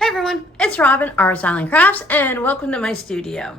Hey everyone, it's Robin, Our Styling Crafts, and welcome to my studio.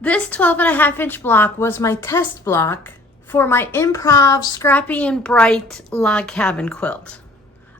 This 12.5-inch block was my test block for my improv scrappy and bright log cabin quilt.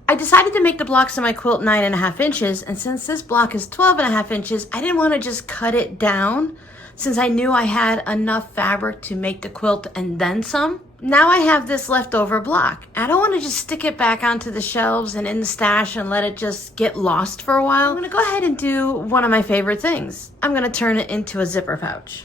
I decided to make the blocks in my quilt 9.5 inches, and since this block is 12.5 inches, I didn't want to just cut it down since I knew I had enough fabric to make the quilt and then some. Now I have this leftover block. I don't want to just stick it back onto the shelves and in the stash and let it just get lost for a while. I'm going to go ahead and do one of my favorite things. I'm going to turn it into a zipper pouch.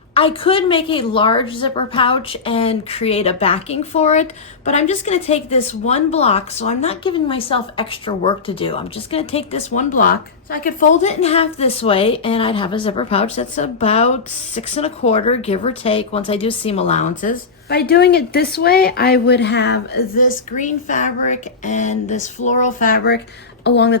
I could make a large zipper pouch and create a backing for it, but I'm just going to take this one block, so I'm not giving myself extra work to do. I'm just going to take this one block. So I could fold it in half this way, and I'd have a zipper pouch that's about 6 1/4, give or take, once I do seam allowances. By doing it this way, I would have this green fabric and this floral fabric along the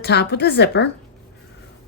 top with the zipper.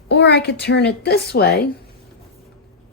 Or I could turn it this way,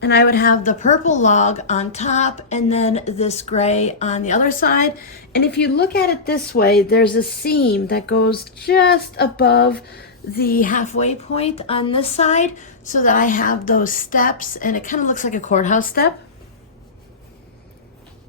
and I would have the purple log on top and then this gray on the other side. And if you look at it this way, there's a seam that goes just above the halfway point on this side so that I have those steps, and it kind of looks like a courthouse step.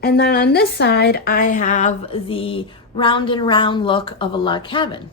And then on this side, I have the round and round look of a log cabin.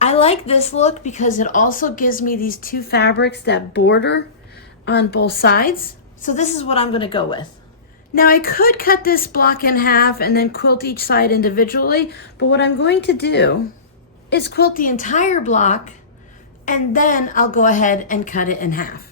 I like this look because it also gives me these two fabrics that border on both sides. So this is what I'm going to go with. Now I could cut this block in half and then quilt each side individually, but what I'm going to do is quilt the entire block and then I'll go ahead and cut it in half.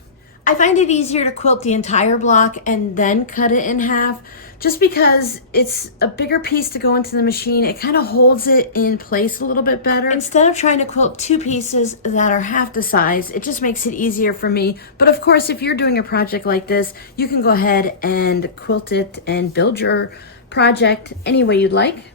I find it easier to quilt the entire block and then cut it in half just because it's a bigger piece to go into the machine. It kind of holds it in place a little bit better. Instead of trying to quilt two pieces that are half the size, it just makes it easier for me. But of course, if you're doing a project like this, you can go ahead and quilt it and build your project any way you'd like.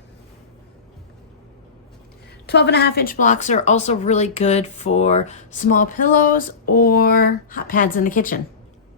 12.5-inch blocks are also really good for small pillows or hot pads in the kitchen.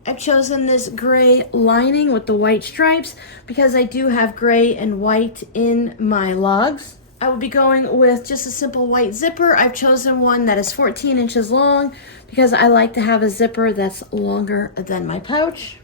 I've chosen this gray lining with the white stripes because I do have gray and white in my logs. I will be going with just a simple white zipper. I've chosen one that is 14 inches long because I like to have a zipper that's longer than my pouch.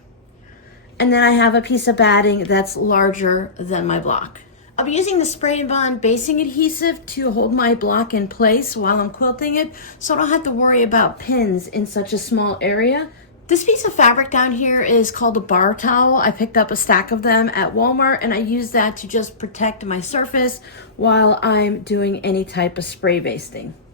And then I have a piece of batting that's larger than my block. I'll be using the spray and bond basing adhesive to hold my block in place while I'm quilting it, so I don't have to worry about pins in such a small area. This piece of fabric down here is called a bar towel. I picked up a stack of them at Walmart and I use that to just protect my surface while I'm doing any type of spray basting.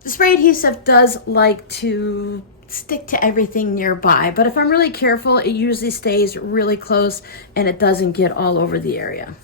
The spray adhesive does like to stick to everything nearby, but if I'm really careful, it usually stays really close and it doesn't get all over the area.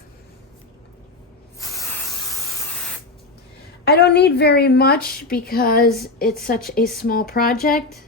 I don't need very much because it's such a small project.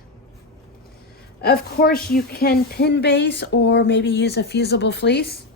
Of course, you can pin base or maybe use a fusible fleece.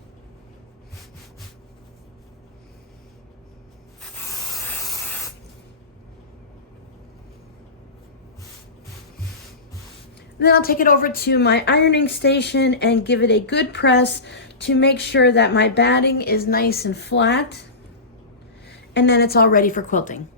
Then I'll take it over to my ironing station and give it a good press to make sure that my batting is nice and flat. And then it's all ready for quilting.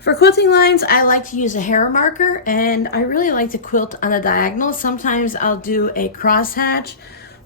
For quilting lines, I like to use a hair marker, and I really like to quilt on a diagonal. Sometimes I'll do a crosshatch,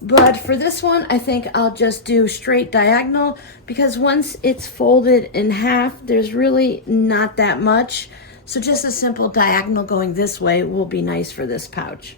but for this one, I think I'll just do straight diagonal because once it's folded in half, there's really not that much. So just a simple diagonal going this way will be nice for this pouch.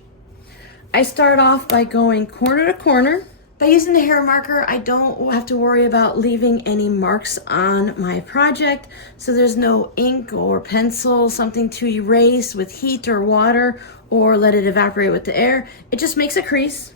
I start off by going corner to corner. By using the hair marker, I don't have to worry about leaving any marks on my project, so there's no ink or pencil, something to erase with heat or water or let it evaporate with the air. It just makes a crease,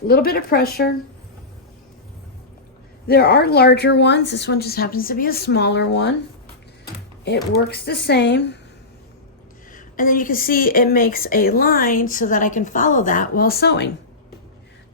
a little bit of pressure. There are larger ones. This one just happens to be a smaller one. It works the same. And then you can see it makes a line so that I can follow that while sewing.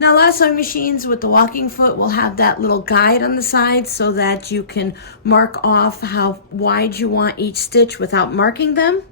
Now, a lot of sewing machines with the walking foot will have that little guide on the side so that you can mark off how wide you want each stitch without marking them.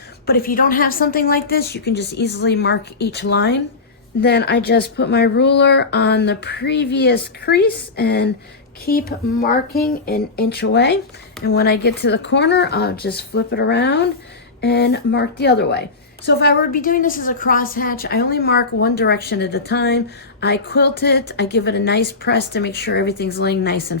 But if you don't have something like this, you can just easily mark each line. Then I just put my ruler on the previous crease and keep marking an inch away. And when I get to the corner, I'll just flip it around and mark the other way. So if I were to be doing this as a crosshatch, I only mark one direction at a time. I quilt it, I give it a nice press to make sure everything's laying nice and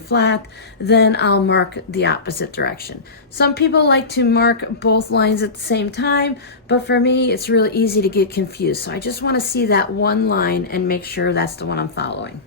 flat. Then I'll mark the opposite direction. Some people like to mark both lines at the same time, but for me, it's really easy to get confused. So I just want to see that one line and make sure that's the one I'm following.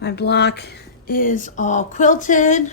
My block is all quilted.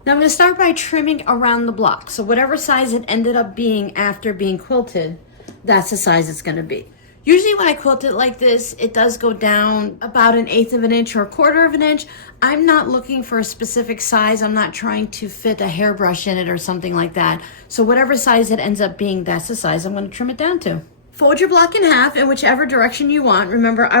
Now I'm going to start by trimming around the block. So whatever size it ended up being after being quilted, that's the size it's going to be. Usually when I quilt it like this, it does go down about 1/8 of an inch or 1/4 of an inch. I'm not looking for a specific size. I'm not trying to fit a hairbrush in it or something like that. So whatever size it ends up being, that's the size I'm going to trim it down to. Fold your block in half in whichever direction you want. Remember, I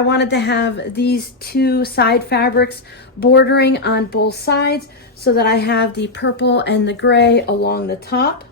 wanted to have these two side fabrics bordering on both sides so that I have the purple and the gray along the top.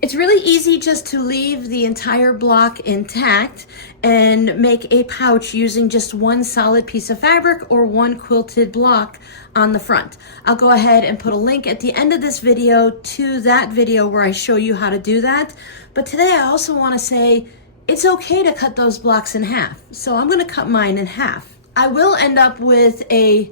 It's really easy just to leave the entire block intact and make a pouch using just one solid piece of fabric or one quilted block on the front. I'll go ahead and put a link at the end of this video to that video where I show you how to do that. But today I also want to say, it's okay to cut those blocks in half. So I'm going to cut mine in half. I will end up with a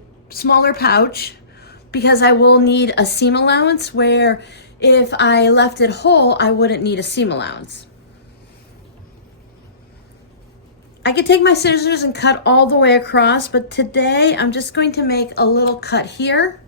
smaller pouch because I will need a seam allowance, where if I left it whole, I wouldn't need a seam allowance. I could take my scissors and cut all the way across, but today I'm just going to make a little cut here.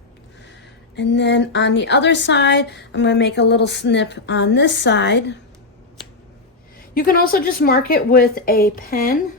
And then on the other side, I'm going to make a little snip on this side. You can also just mark it with a pen,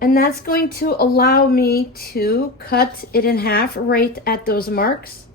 and that's going to allow me to cut it in half right at those marks.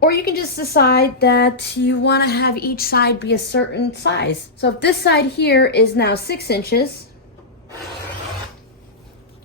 Or you can just decide that you want to have each side be a certain size. So if this side here is now 6 inches,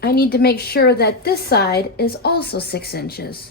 I need to make sure that this side is also 6 inches.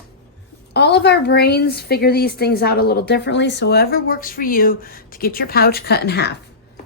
All of our brains figure these things out a little differently, so whatever works for you to get your pouch cut in half.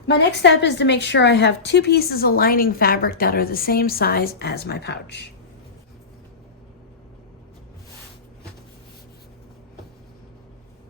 My next step is to make sure I have 2 pieces of lining fabric that are the same size as my pouch.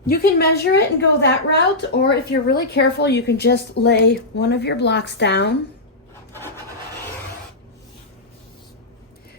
You can measure it and go that route, or if you're really careful, you can just lay one of your blocks down.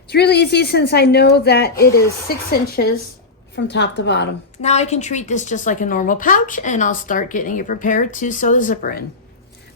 It's really easy since I know that it is 6 inches from top to bottom. Now I can treat this just like a normal pouch, and I'll start getting it prepared to sew the zipper in.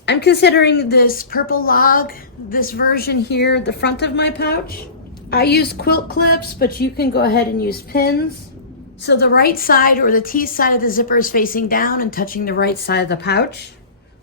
I'm considering this purple log, this version here, the front of my pouch. I use quilt clips, but you can go ahead and use pins. So the right side, or the T side of the zipper, is facing down and touching the right side of the pouch.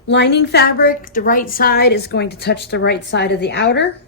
Lining fabric, the right side is going to touch the right side of the outer.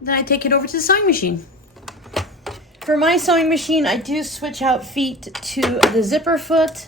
Then I take it over to the sewing machine. For my sewing machine, I do switch out feet to the zipper foot.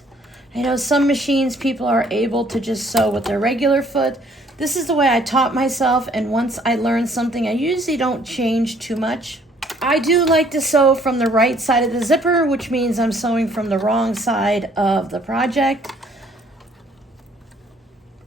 I know some machines people are able to just sew with their regular foot. This is the way I taught myself, and once I learn something, I usually don't change too much. I do like to sew from the right side of the zipper, which means I'm sewing from the wrong side of the project.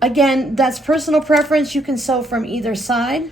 Again, that's personal preference. You can sew from either side.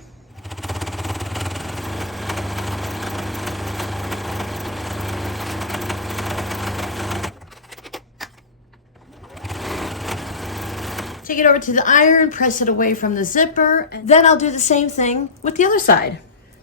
Take it over to the iron, press it away from the zipper, and then I'll do the same thing with the other side.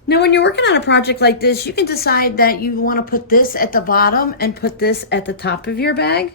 Now, when you're working on a project like this, you can decide that you want to put this at the bottom and put this at the top of your bag.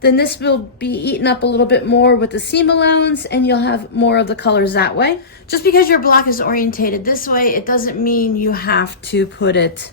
Then this will be eaten up a little bit more with the seam allowance, and you'll have more of the colors that way. Just because your block is orientated this way, it doesn't mean you have to put it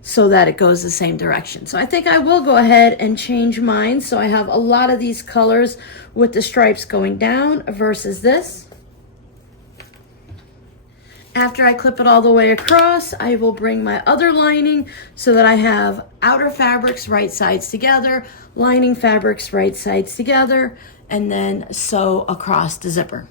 so that it goes the same direction. So I think I will go ahead and change mine. So I have a lot of these colors with the stripes going down versus this. After I clip it all the way across, I will bring my other lining so that I have outer fabrics right sides together, lining fabrics right sides together, and then sew across the zipper.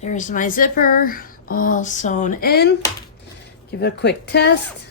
There's my zipper all sewn in. Give it a quick test.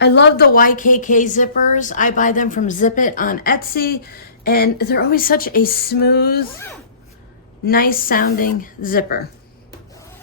I love the YKK zippers. I buy them from Zip It on Etsy, and they're always such a smooth, nice sounding zipper.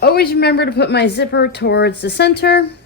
Always remember to put my zipper towards the center.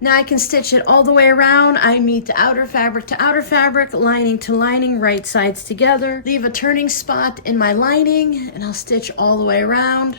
Now I can stitch it all the way around. I meet the outer fabric to outer fabric, lining to lining, right sides together. Leave a turning spot in my lining, and I'll stitch all the way around.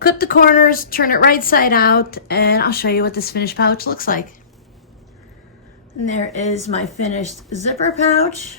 Clip the corners, turn it right side out, and I'll show you what this finished pouch looks like. And there is my finished zipper pouch.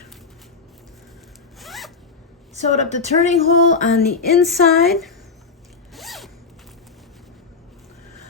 Sewed up the turning hole on the inside.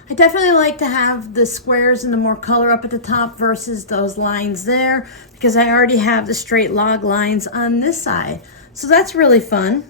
I definitely like to have the squares and the more color up at the top versus those lines there, because I already have the straight log lines on this side. So that's really fun.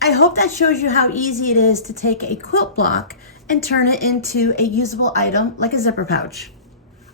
I hope that shows you how easy it is to take a quilt block and turn it into a usable item like a zipper pouch.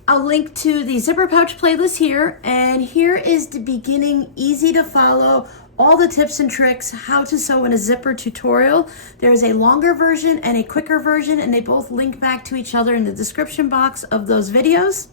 I'll link to the zipper pouch playlist here, and here is the beginning, easy to follow, all the tips and tricks, how to sew in a zipper tutorial. There's a longer version and a quicker version, and they both link back to each other in the description box of those videos.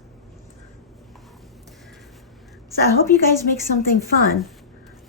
So I hope you guys make something fun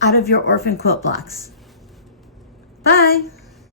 out of your orphan quilt blocks. Bye.